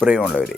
പ്രിയമുള്ളവരെ,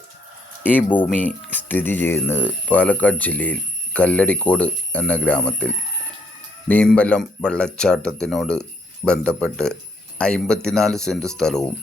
ഈ ഭൂമി സ്ഥിതി ചെയ്യുന്നത് പാലക്കാട് ജില്ലയിൽ കല്ലടിക്കോട് എന്ന ഗ്രാമത്തിൽ. മീൻവല്ലം വെള്ളച്ചാട്ടത്തിനോട് ബന്ധപ്പെട്ട് 54 സെൻറ്റ് സ്ഥലവും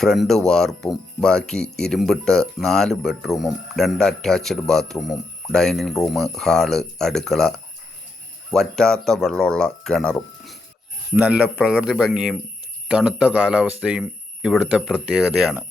ഫ്രണ്ട് വാർപ്പും ബാക്കി ഇരുമ്പിട്ട 4 ബെഡ്റൂമും 2 അറ്റാച്ച്ഡ് ബാത്റൂമും ഡൈനിങ് റൂം, ഹാള്, അടുക്കള, വറ്റാത്ത വെള്ളമുള്ള കിണറും, നല്ല പ്രകൃതി ഭംഗിയും തണുത്ത കാലാവസ്ഥയും ഇവിടുത്തെ പ്രത്യേകതയാണ്.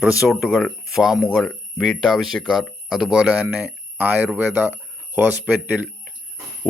റിസോർട്ടുകൾ, ഫാമുകൾ, വീട്ടാവശ്യക്കാർ, അതുപോലെ തന്നെ ആയുർവേദ ഹോസ്പിറ്റൽ,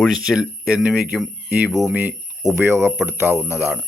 ഉഴിച്ചിൽ എന്നിവയ്ക്കും ഈ ഭൂമി ഉപയോഗപ്പെടുത്താവുന്നതാണ്.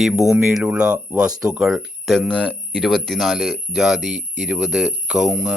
ഈ ഭൂമിയിലുള്ള വസ്തുക്കൾ: തെങ്ങ് 24, ജാതി 20, കവുങ്ങ്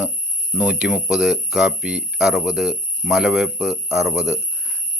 130, കാപ്പി 60, മലവേപ്പ് 60,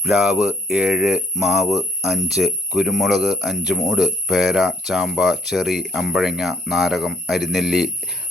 പ്ലാവ് 7, മാവ് 5, കുരുമുളക് 5 മൂട്, പേര, ചാമ്പ, ചെറി, അമ്പഴങ്ങ, നാരകം, അരിനെല്ലി,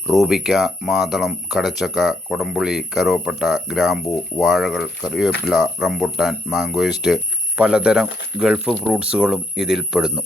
റൂബിക്ക, മാതളം, കടച്ചക്ക, കൊടംപുളി, കറുവപ്പട്ട, ഗ്രാമ്പൂ, വാഴകൾ, കറിവേപ്പില, റംബുട്ടാൻ, മാംഗോയിസ്റ്റ്, പലതരം ഗൾഫ് ഫ്രൂട്ട്സുകളും ഇതിൽപ്പെടുന്നു.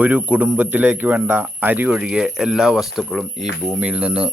ഒരു കുടുംബത്തിലേക്ക് വേണ്ട അരി ഒഴികെ എല്ലാ വസ്തുക്കളും ഈ ഭൂമിയിൽ നിന്ന്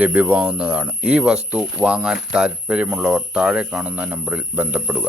ലഭ്യമാവുന്നതാണ്. ഈ വസ്തു വാങ്ങാൻ താൽപ്പര്യമുള്ളവർ താഴെ കാണുന്ന നമ്പറിൽ ബന്ധപ്പെടുക.